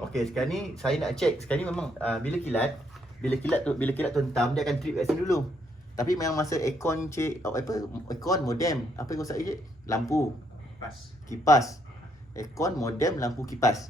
Okey, sekarang ni saya nak check. Sekarang ni memang bila kilat tu hentam, dia akan trip kat sini dulu. Tapi memang masa aircon cik, aircon modem, apa yang rosak cik? Lampu, kipas. Aircon, modem, lampu, kipas.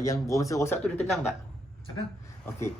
Yang masa rosak tu dia tendang tak? Ada. Okey.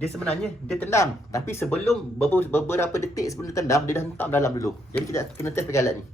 Dia sebenarnya dia tendang, tapi sebelum beberapa detik sebelum dia tendang, dia dah hentam dalam dulu. Jadi kita kena test pakai alat ni.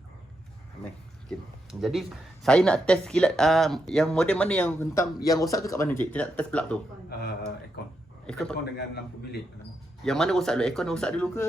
Okay. Jadi saya nak test kilat yang modem mana yang hentam, yang rosak tu kat mana cik? Kita nak test plug tu. Aircon dengan lampu bilik. Yang mana rosak dulu? Aircon rosak dulu ke?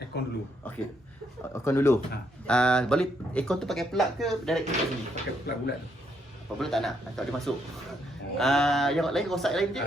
Aircon dulu. Okey. Aircon dulu. Boleh aircon tu pakai plug ke direct kat sini? Pakai plug bulat tu. Apa boleh tak nak? Tak ada masuk. Yang lain rosak lain je?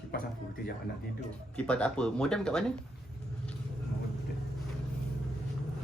Kipas lampu kita jangan nak tidur. Kipas tak apa. Modem kat mana?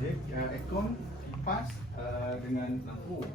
Aircon, kipas dengan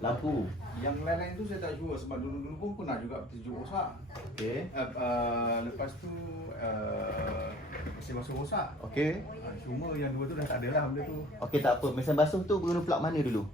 lampu. Yang lain-lain tu saya tak jua sebab dulu-dulu pun pernah juga terjuk rosak. Okey. Lepas tu mesin basuh rosak. Okey. Cuma yang dua tu dah tak ada lah benda tu. Okey, tak apa. Mesin basuh tu guna plug mana dulu?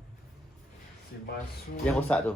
Mesin basuh Yang rosak tu.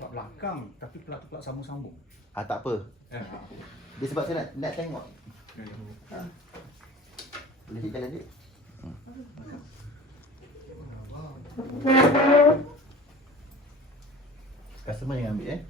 plug belakang tapi plug sambung-sambung. Tak apa. Dia sebab saya nak tengok. Boleh cik jalan cik? Customer yang ambil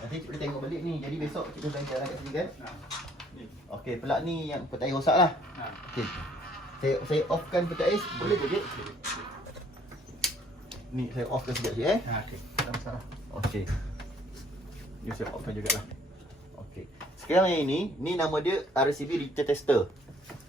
Nanti cik boleh tengok balik ni. Jadi besok cik boleh jalan kat sini kan? Okey, pelak ni yang peti air rosak lah. Okey. Saya offkan peti air. Boleh ke cik? Ni saya offkan sekejap cik Okey. Tak masalah. Okey. Ni saya offkan jugalah. Okey. Sekarang yang ni nama dia RCB Return Tester.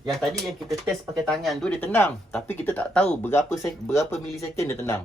Yang tadi yang kita test pakai tangan tu dia tendang, tapi kita tak tahu berapa milisecond dia tendang.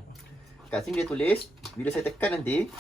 Kat sini dia tulis, bila saya tekan nanti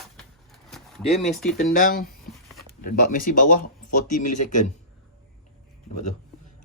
dia mesti tendang mesti bawah 40 milisecond. Nampak tu?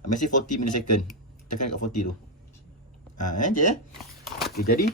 Mesti 40 milisecond. Tekan kat 40 tu. Okey, jadi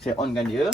saya onkan dia.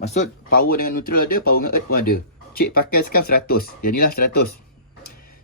Maksud power dengan neutral ada, power dengan earth pun ada. Cik pakai sekarang 100. Yang ni lah 100.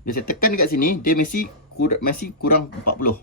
Bila saya tekan dekat sini, dia mesti kurang 40.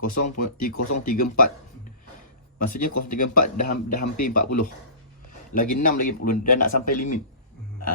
Kosong 0.34. Maksudnya 0.34 dah hampir 40. Lagi 6 lagi 40 dah nak sampai limit.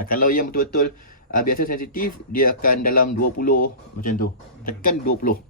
Kalau yang betul-betul biasa sensitif, dia akan dalam 20 macam tu. Tekan 20.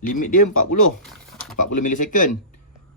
Limit dia 40 milisecond.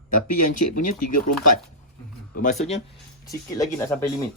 Tapi yang cik punya 34. Maksudnya sikit lagi nak sampai limit.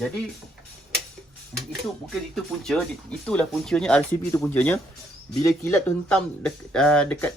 Jadi itulah puncanya RCB tu puncanya. Bila kilat tu hentam dekat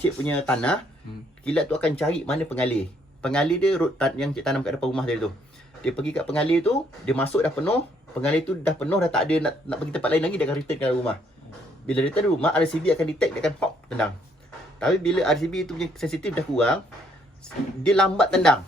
cik punya tanah, kilat tu akan cari mana pengalir. Pengalir dia yang cik tanam kat depan rumah dia tu. Dia pergi kat pengalir tu, dia masuk dah penuh, pengalir tu dah penuh, dah tak ada nak pergi tempat lain lagi, dia akan return ke rumah. Bila return rumah, RCB akan detect, dia akan pop tendang. Tapi bila RCB tu punya sensitif dah kurang, dia lambat tendang.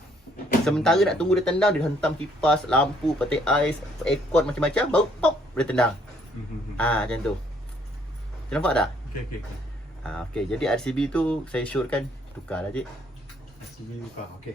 Sementara nak tunggu dia tendang, dia hentam kipas, lampu, peti ais, aircon macam-macam, baru pop dia tendang. Macam tu. Nampak tak? Okey, jadi RCB tu saya syorkan tukarlah cik. RCB tukar. Okey.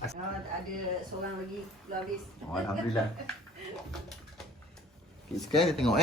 Ada seorang lagi habis. Alhamdulillah. Okay, sekarang kita tengok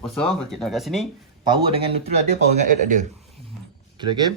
kosong. Kalau cik tengok kat sini, power dengan neutral ada, power dengan earth ada. Kira game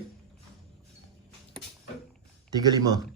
35.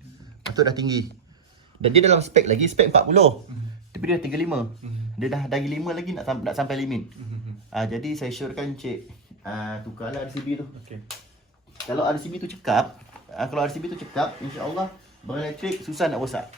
Betul dah tinggi. Dan dia dalam spek lagi, spek 40. Tapi dia dah 35. Dia dah lagi 5 lagi nak sampai limit. Jadi saya syorkan cik tukarlah RCB tu. Okey. Kalau RCB tu cekap, insya-Allah barang elektrik susah nak rosak.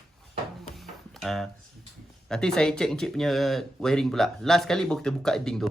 Nanti saya check encik punya wiring pula. Last kali baru kita buka ding tu.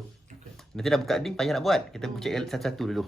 Nanti dah buka ding payah nak buat. Kita check satu-satu dulu.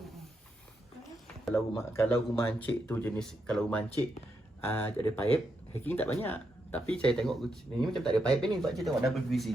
Kalau rumah encik tu jenis, kalau rumah encik ada pipe, hacking tak banyak. Tapi saya tengok ni macam tak ada pipe ni sebab cik tengok double PVC.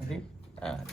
Okey.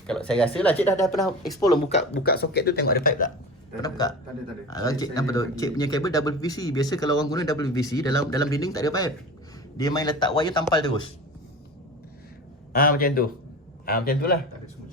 Kalau saya rasa lah cik dah pernah explore buka soket tu tengok ada pipe tak? Pernah buka? Tak ada. Kalau cik nampak tu, cik punya kabel double PVC. Biasa kalau orang guna double PVC dalam dinding tak ada pipe. Dia main letak wire tampal terus. Macam tu. Macam tu lah. Tak ada semua.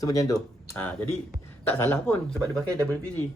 So macam tu. Jadi tak salah pun sebab dia pakai double PVC.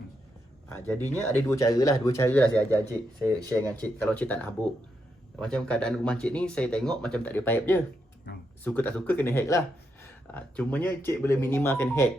Jadinya ada dua cara lah saya ajar cik. Saya share dengan cik kalau cik tak nak habuk. Macam keadaan rumah cik ni saya tengok macam tak ada pipe je. Suka tak suka kena hack lah. Cumanya cik boleh minimalkan hack.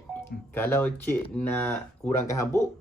Kalau cik nak kurangkan habuk,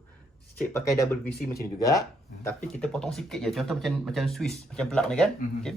cik pakai double PVC macam ni juga. Tapi kita potong sikit je. Contoh macam Swiss, macam plug ni kan. Okay.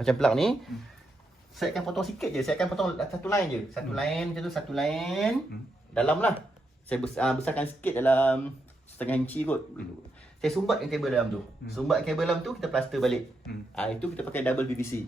Macam plug ni. Saya akan potong sikit je. Saya akan potong satu line je. Satu line macam tu, satu line. Dalam lah. Saya besarkan sikit dalam setengah inci kot. Saya sumbatkan kabel dalam tu. Sumbat kabel dalam tu, kita plaster balik. Itu kita pakai double PVC.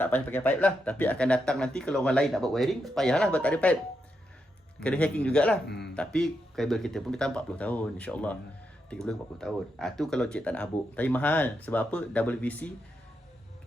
Tak payah pakai pipe lah. Tapi akan datang nanti kalau orang lain nak buat wiring, payahlah sebab tak ada pipe. Kena hacking jugalah. Tapi kabel kita pun kita 40 tahun insya-Allah. 30-40 tahun. Tu kalau cik tak nak habuk. Tapi mahal. Sebab apa? Double PVC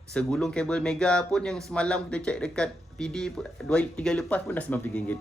segulung kabel mega pun yang semalam kita cek dekat PD 2-3 lepas pun dah RM93.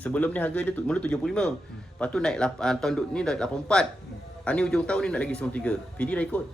Sebelum ni harga dia mula 75. Lepas tu naik tahun ni dah 84. Ni hujung tahun ni nak lagi 93. PD dah ikut.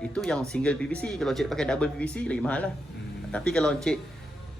Itu yang single PVC. Kalau cik pakai double PVC lagi mahal lah. Tapi kalau cik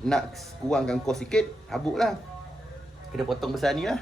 nak kurangkan kos sikit, habuk lah. Kita potong besar ni lah.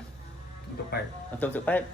Untuk pipe. Untuk pipe.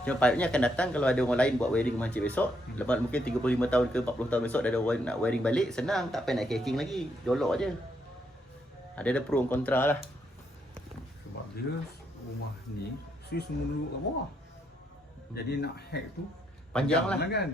Cuma pipe ni akan datang kalau ada orang lain buat wiring rumah cik besok. Lepas mungkin 35 tahun ke 40 tahun besok dah ada orang nak wiring balik, senang. Tak payah nak hacking lagi. Jolok je. Ada pro dan kontra lah. Sebab dia rumah ni Swiss semua duduk kat bawah. Jadi nak hack tu Panjang lah kan.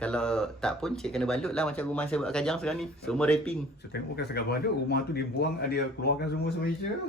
Kalau tak pun cik kena balut lah macam rumah saya buat Kajang sekarang ni. Semua wrapping. Saya tengok kan sekarang ada rumah tu dia buang, dia keluarkan semua furniture.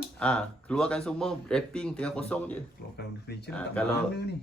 Keluarkan semua wrapping tengah kosong je. Keluarkan furniture kalau mana ni?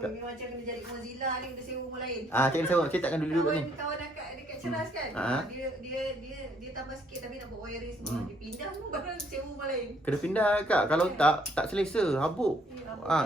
Ini macam kena jadi Mozilla ni, kita sewa rumah lain. Cik sewa, cik takkan duduk ni. Kawan dekat Ceras kan. Dia tambah sikit tapi nak buat wiring semua. Dia pindah semua barang sewa rumah lain. Kena pindah kak, kalau tak selesa, habuk.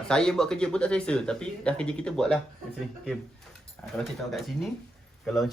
Saya buat kerja pun tak selesa, tapi dah kerja kita buat lah. Macam ni, okay. Kalau cik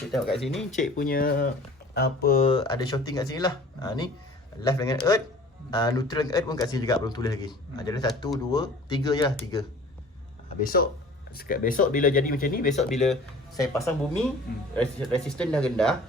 tengok kat sini, cik punya apa ada shorting kat sini lah. Ni live dengan earth, neutral dengan earth pun kat sini juga belum tulis lagi. Jadi 1, 2, 3 je lah, 3. Besok bila jadi macam ni, besok bila saya pasang bumi, resisten dah rendah.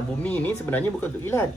Bumi ni sebenarnya bukan untuk kilat.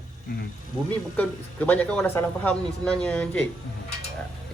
Bumi bukan, kebanyakan orang dah salah faham ni sebenarnya cik.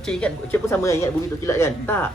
Cik ingat, cik pun sama ingat bumi untuk kilat kan? Tak.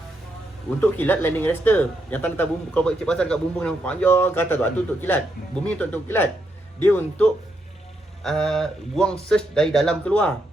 Untuk kilat landing arrestor. Yang tanda bumbung, kalau cik pasang dekat bumbung yang panjang ke atas tu untuk kilat. Bumi untuk kilat. Dia untuk buang surge dari dalam keluar.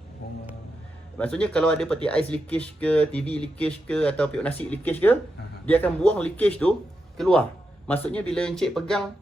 Maksudnya kalau ada peti ais leakage ke, TV leakage ke, atau periuk nasi leakage ke, dia akan buang leakage tu keluar. Maksudnya bila encik pegang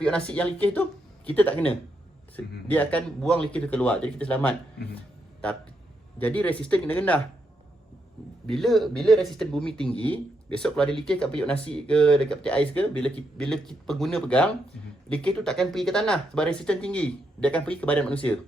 periuk nasi yang leakage tu, kita tak kena. Dia akan buang leakage tu keluar. Jadi kita selamat. Jadi resisten kena rendah. Bila resisten bumi tinggi, besok kalau ada leakage kat periuk nasi ke, dekat peti ais ke, bila pengguna pegang, leakage tu takkan pergi ke tanah sebab resisten tinggi. Dia akan pergi ke badan manusia.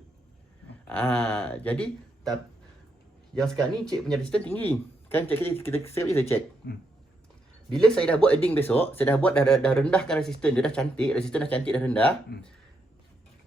Jadi yang sekarang ni cik punya resisten tinggi. Kan kita cek. Bila saya dah buat edding besok, saya dah buat dah rendahkan resisten, dia dah cantik, resisten dah cantik, dah rendah.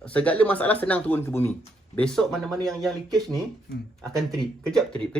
Segala masalah senang turun ke bumi. Besok mana-mana yang leakage ni akan trip. Kejap trip.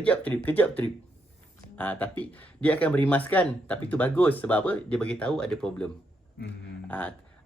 Tapi dia akan berimaskan. Tapi tu bagus sebab apa? Dia bagi tahu ada problem.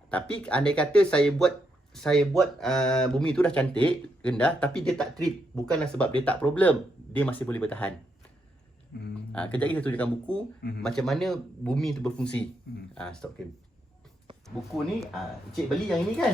Tapi andai kata saya buat bumi tu dah cantik, rendah, tapi dia tak trip. Bukanlah sebab dia tak problem, dia masih boleh bertahan. Kejap lagi saya tunjukkan buku macam mana bumi tu berfungsi. Stop game. Buku ni cik beli yang ini kan.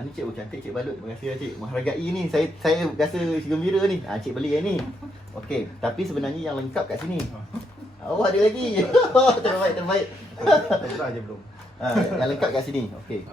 Ni cik cantik, cik balut. Terima kasih lah cik, menghargai ni. Saya rasa gembira ni. Cik beli yang ni. Okey, tapi sebenarnya yang lengkap kat sini. Ada lagi. Terbaik. Tak je belum. Yang lengkap kat sini. Okey.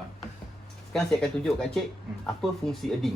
Sekarang saya akan tunjukkan cik apa fungsi edding.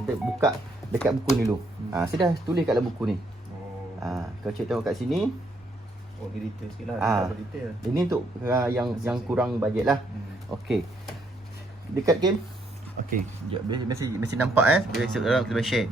Kita buka dekat buku ni dulu. Saya dah tulis kat dalam buku ni. Kalau cik tengok kat sini, dia detail sikit lah. Detail. Ini untuk yang kurang bajet lah. Okey. Dekat game. Okey. Mesti nampak bila kita share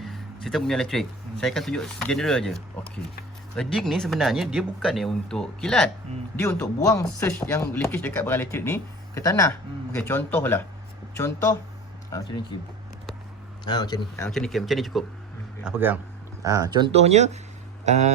sistem punya elektrik. Saya akan tunjuk general je. Okey. Edding ni sebenarnya dia bukan untuk kilat. Dia untuk buang surge yang leakage dekat barang elektrik ni ke tanah. Okey, contohlah. Macam ni Kim. Macam ni. Macam ni cukup. Pegang. Contohnya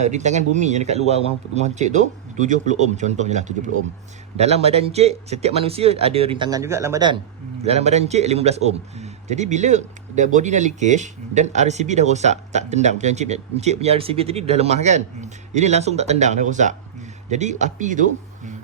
rintangan bumi yang dekat luar rumah cik tu 70 ohm contohnya lah, 70 ohm. Dalam badan cik, setiap manusia ada rintangan juga dalam badan. Dalam badan cik 15 ohm. Jadi bila body dah leakage dan RCB dah rosak, tak tendang. Macam cik punya RCB tadi dah lemah kan. Ini langsung tak tendang, dah rosak. Jadi api tu,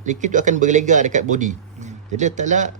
leakage tu akan berlegar dekat body. Jadi letaklah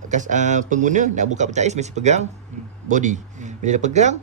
pengguna nak buka peti ais mesti pegang body. Bila dia pegang,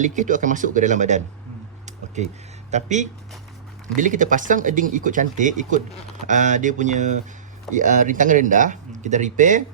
leakage tu akan masuk ke dalam badan. Okey. Tapi bila kita pasang earding ikut cantik, ikut dia punya rintangan rendah, kita repair.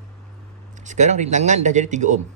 Sekarang rintangan dah jadi 3 ohm.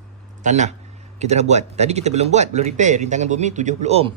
Tanah kita dah buat. Tadi kita belum buat, belum repair. Rintangan bumi 70 ohm.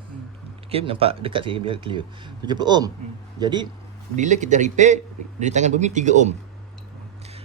Okey, nampak dekat sikit biar clear. 70 ohm. Jadi bila kita repair rintangan bumi 3 ohm.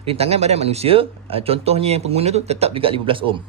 Rintangan badan manusia, contohnya yang pengguna tu tetap dekat 15 ohm.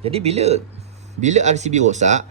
Jadi bila RCB rosak,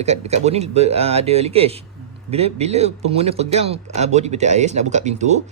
dekat bodi ni ada leakage. Bila pengguna pegang bodi peti ais nak buka pintu,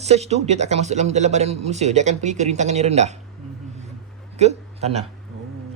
surge tu dia tak akan masuk dalam badan manusia. Dia akan pergi ke rintangan yang rendah, ke tanah.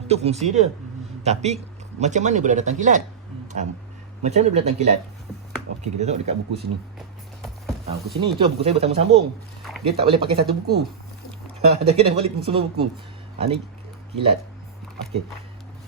Itu fungsi dia. Tapi macam mana boleh datang kilat? Macam mana boleh datang kilat? Okey, kita tengok dekat buku sini. Buku sini, cuba buku saya bersambung-sambung. Dia tak boleh pakai satu buku. Dia kena balik semua buku. Ni kilat. Okey.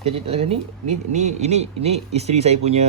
Cerita lagi ini isteri saya punya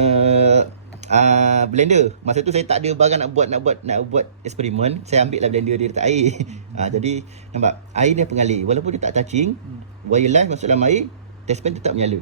blender. Masa tu saya tak ada barang nak buat eksperimen. Saya ambil lah blender dia letak air. Jadi nampak air ni pengalir. Walaupun dia tak touching, wire line masuk dalam air, test pen tetap menyala.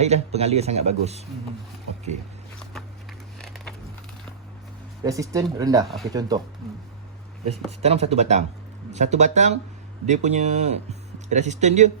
Air dah pengalir sangat bagus. Okey. Resisten rendah. Okey, contoh. Tanam satu batang. Satu batang dia punya resisten dia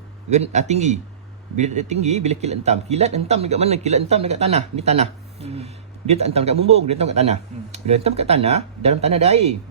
tinggi. Bila dia tinggi, bila kilat hentam. Kilat hentam dekat mana? Kilat hentam dekat tanah. Ni tanah. Dia tak hentam dekat bumbung, dia hentam dekat tanah. Bila hentam dekat tanah, dalam tanah ada air.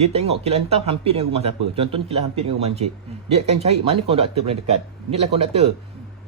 Dia tengok kilat hentam hampir dengan rumah siapa. Contohnya kilat hampir dengan rumah encik. Dia akan cari mana konduktor paling dekat. Ni adalah konduktor.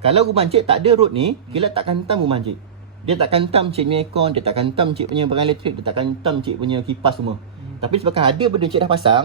Kalau rumah encik tak ada road ni, kilat takkan hentam rumah encik. Dia takkan hentam encik punya aircon, dia takkan hentam encik punya barang elektrik, dia takkan hentam encik punya kipas semua. Tapi sebabkan ada benda encik dah pasang,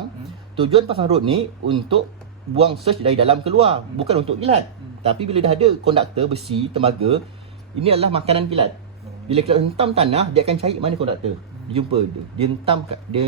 tujuan pasang road ni untuk buang surge dari dalam keluar, bukan untuk kilat. Tapi bila dah ada konduktor besi, tembaga, ini adalah makanan kilat. Bila kilat hentam tanah, dia akan cari mana konduktor. Dia jumpa, dia hentam, dia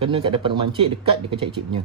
kena kat depan rumah encik, dekat, dia akan cari encik punya.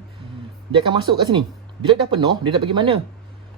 Dia akan masuk kat sini. Bila dah penuh, dia nak pergi mana?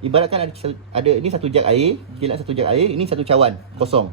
Ibaratkan ada ini satu jak air, kilat satu jak air, ini satu cawan kosong.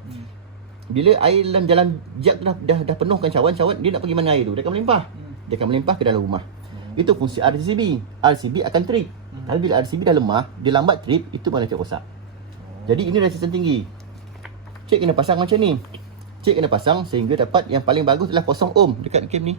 Bila air dalam jalan jak tu dah penuhkan cawan, dia nak pergi mana air tu? Dia akan melimpah. Dia akan melimpah ke dalam rumah. Itu fungsi RCB. RCB akan trip. Tapi bila RCB dah lemah, dia lambat trip, itu malah cik rosak. Jadi ini resisten tinggi. Cik kena pasang macam ni. Cik kena pasang sehingga dapat yang paling bagus adalah 0 ohm dekat kem ni.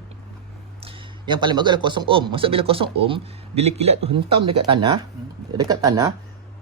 Yang paling bagus adalah 0 ohm. Maksud bila 0 ohm, bila kilat tu hentam dekat tanah,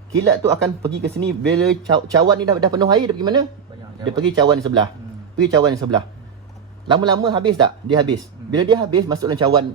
kilat tu akan pergi ke sini. Bila cawan ni dah penuh air, dia pergi mana? Dia pergi cawan di sebelah. Pergi cawan di sebelah. Lama-lama habis tak? Dia habis. Bila dia habis masuk dalam cawan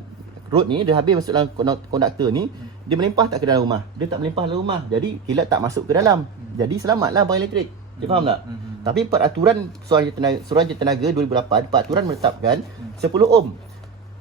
road ni, dia habis masuk dalam konduktor ni, dia melimpah tak ke dalam rumah? Dia tak melimpah dalam rumah. Jadi kilat tak masuk ke dalam. Jadi selamatlah barang elektrik. Dia faham tak? Tapi peraturan Suruhanjaya Tenaga 2008, peraturan menetapkan 10 ohm.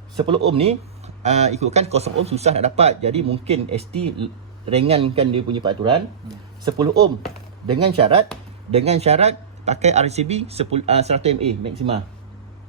10 ohm ni ikutkan 0 ohm susah nak dapat. Jadi mungkin ST ringankan dia punya peraturan 10 ohm dengan syarat pakai RCB 100 mA maksima.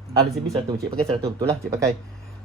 RCB 100, cik pakai 100, betul lah cik pakai.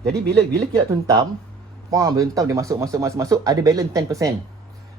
Jadi bila kilat tu hentam, hentam dia masuk, ada balance 10%.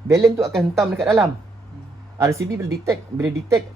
Balance tu akan hentam dekat dalam. RCB bila detect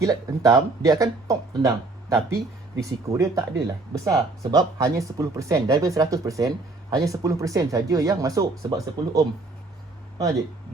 kilat hentam, dia akan tendang. Tapi risiko dia tak adalah besar sebab hanya 10%. Daripada 100%, hanya 10% saja yang masuk sebab 10 ohm.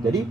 Jadi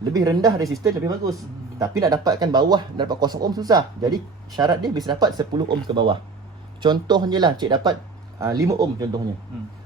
lebih rendah resisten lebih bagus. Tapi nak dapatkan bawah, nak dapat 0 ohm susah. Jadi syarat dia bisa dapat 10 ohm ke bawah. Contohnya lah cik dapat 5 ohm contohnya.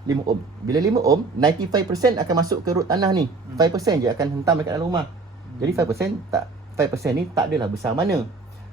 5 ohm. Bila 5 ohm, 95% akan masuk ke root tanah ni. 5% je akan hentam dekat dalam rumah. Jadi 5% ni tak adalah besar mana.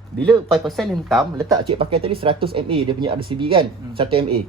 Bila 5% hentam, letak cik pakai tadi 100 mA dia punya RCB kan, 100 mA.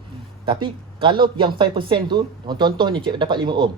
Tapi kalau yang 5% tu, contohnya cik dapat 5 ohm.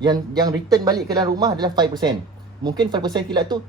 Yang return balik ke dalam rumah adalah 5%. Mungkin 5% kilat tu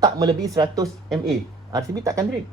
tak melebihi 100 mA. RCB takkan trip.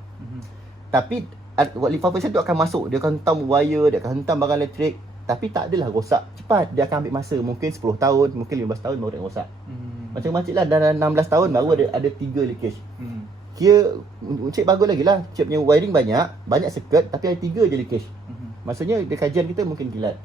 Tapi 5% tu akan masuk, dia akan hentam wire, dia akan hentam barang elektrik. Tapi tak adalah rosak cepat. Dia akan ambil masa, mungkin 10 tahun, mungkin 15 tahun baru dia rosak. Macam makcik lah, dah 16 tahun baru ada 3 leakage. Kira cik bagus lagi lah, cik punya wiring banyak circuit, tapi ada 3 je leakage. Maksudnya di kajian kita mungkin kilat.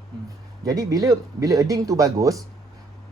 Jadi bila earding tu bagus,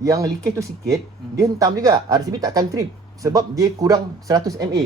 yang leakage tu sikit, dia hentam juga. RCB takkan trip sebab dia kurang 100 mA.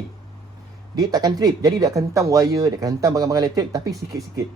Dia takkan trip. Jadi dia akan hentam wire, dia akan hentam barang-barang elektrik tapi sikit-sikit.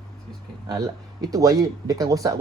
Itu wire dia akan rosak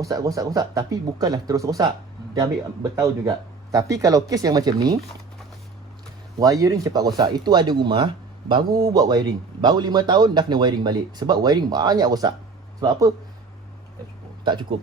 tapi bukanlah terus rosak. Dia ambil bertahun juga. Tapi kalau kes yang macam ni, wiring cepat rosak. Itu ada rumah baru buat wiring. Baru 5 tahun dah kena wiring balik. Sebab wiring banyak rosak. Sebab apa? Tak cukup.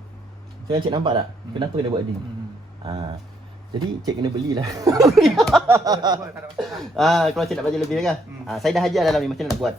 Sekarang cik nampak tak? Kenapa kena buat ni? Jadi cik kena belilah. Kalau cik nak belajar lebih kan. Saya dah ajar dalam ni macam nak buat.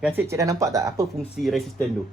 Kan cik dah nampak tak apa fungsi resistor tu?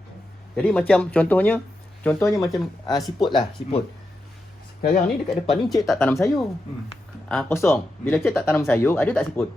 Jadi macam contohnya macam siput lah, siput. Sekarang ni dekat depan ni cik tak tanam sayur. Kosong. Bila cik tak tanam sayur, ada tak siput?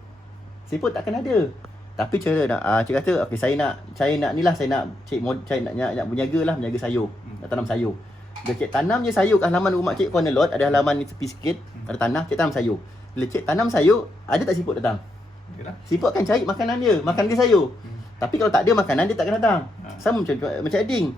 Siput takkan ada. Tapi cik kata, okey saya nak ni lah, saya nak berniaga lah, berniaga sayur. Nak tanam sayur. Bila cik tanam je sayur kat halaman rumah cik, corner lot, ada halaman ni tepi sikit, ada tanah, cik tanam sayur. Bila cik tanam sayur, ada tak siput datang? Siput akan cari makanan dia sayur. Tapi kalau tak ada makanan, dia takkan datang. Sama macam eding.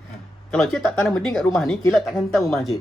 Kalau cik tak tanam eding kat rumah ni, kilat takkan tahu rumah cik.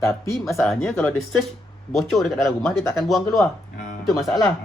Tapi masalahnya kalau ada search bocor dekat dalam rumah, dia takkan buang keluar. Itu masalah.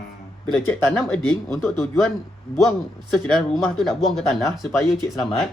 Bila cik tanam eding untuk tujuan buang search dalam rumah tu, nak buang ke tanah supaya cik selamat,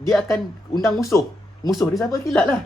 dia akan undang musuh. Musuh dia siapa? Kilat lah.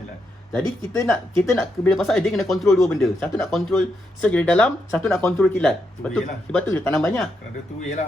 Jadi kita nak bila pasal eding kena kontrol dua benda. Satu nak kontrol search dari dalam, satu nak kontrol kilat. Sebab tu dia tanam banyak. Kena ada two way lah.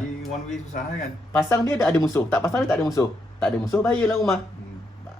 Di one way susah kan. Pasang dia ada musuh. Tak pasang dia tak ada musuh. Tak ada musuh bahayalah rumah.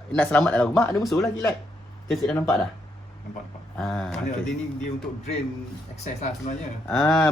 Nak selamat dalam rumah ada musuh lah kilat. Cik dah nampak dah? Nampak. Maknanya okay. Ni dia untuk drain access lah sebenarnya.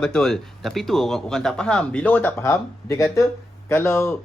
Betul. Tapi tu orang tak faham. Bila orang tak faham, dia kata kalau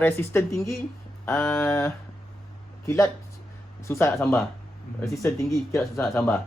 resisten tinggi, kilat susah nak sambar. Resisten tinggi, kilat susah nak sambar.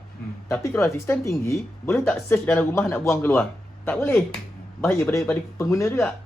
Tapi kalau resisten tinggi, boleh tak search dalam rumah nak buang keluar? Tak boleh. Bahaya pada pengguna juga.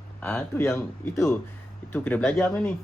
Itu kena belajar benda ni.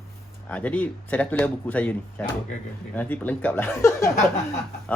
Jadi saya dah tulis buku saya ni. Okay. Nanti pelengkap lah.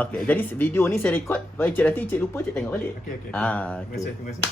Okay, jadi video ni saya rekod. Bagi cik nanti cik lupa, cik tengok balik. Okay. Terima kasih.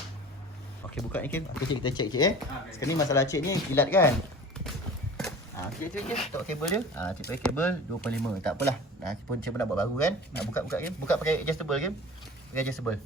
Okay, buka ni Kim. Okay, kita cek cik Sekarang ni masalah cik ni kilat kan. Cik tak kabel dia. Cik pakai kabel 2.5. Tak apalah. Cik pun nak buat baru kan. Buka Kim. Buka pakai adjustable Kim. Pakai adjustable.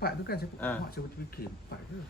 Part tu kan saya fikir. Part tu.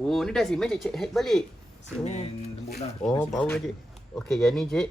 Oh, ni dah simen cik hack balik. Simen lembut dah. Oh, bau cik. Okey, yang ni cik.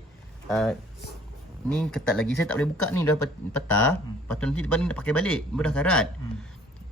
Ni ketat lagi. Saya tak boleh buka ni dah patah. Lepas tu nanti lepas ni nak pakai balik. Dah karat.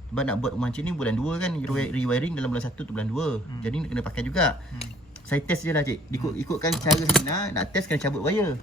Sebab nak buat rumah cik ni bulan 2 kan. Rewiring dalam bulan 1 tu bulan 2. Jadi nak kena pakai juga. Saya test je lah cik. Ikutkan cara saya nak test kena cabut wire.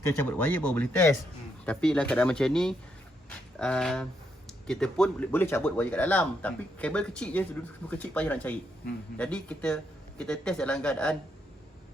Kena cabut wire baru boleh test. Tapi lah keadaan macam ni, kita pun boleh cabut wire kat dalam. Tapi kabel kecil je, semua kecil payah nak cari. Jadi kita test dalam keadaan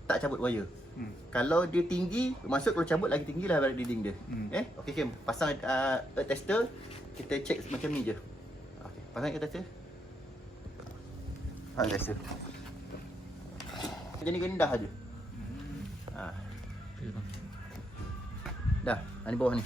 tak cabut wire. Kalau dia tinggi, maksud kalau cabut lagi tinggi lah reading dia. Okey Kim, pasang tester. Kita check macam ni je. Okey, pasang ke tester. Tester. Jadi rendah aje. Dah, ni bawah ni.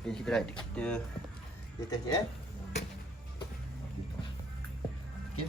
Okay, kita test je Okay.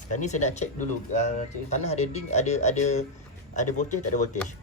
Sekarang ni saya nak check dulu tanah ada ding, ada voltage tak ada voltage.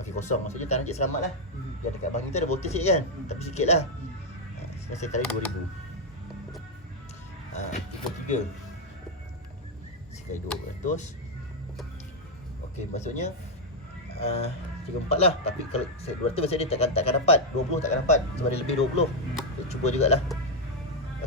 Okey, kosong. Maksudnya tanah cik selamat lah. Dia dekat bang kita ada voltage sikit kan. Tapi sikit lah. Sekarang saya kali 2000. 33. Sekali 200. Okey, maksudnya 34 lah. Tapi kalau 200 maksudnya dia takkan dapat. 20 takkan dapat. Sebab dia lebih 20. Kita cuba jugalah.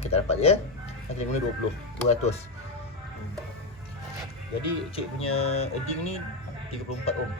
Okey, tak dapat ya. Kita guna 20. 200. Jadi cik punya eding ni 34 ohm.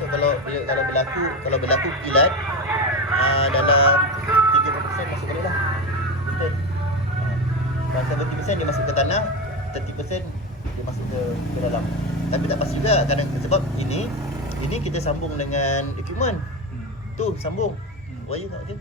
So kalau berlaku kilat dalam 30% masuk boleh lah. Betul. Kalau 70% dia masuk ke tanah, 30% dia masuk ke dalam. Tapi tak pasti juga kadang sebab ini kita sambung dengan equipment. Tu sambung. Wire tak okey.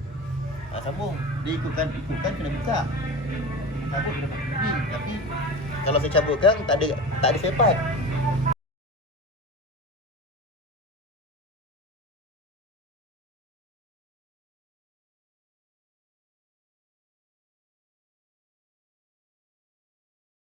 Sambung. Dia ikutkan kena buka. Cabut kena pakai. Tapi kalau saya cabutkan tak ada spare part.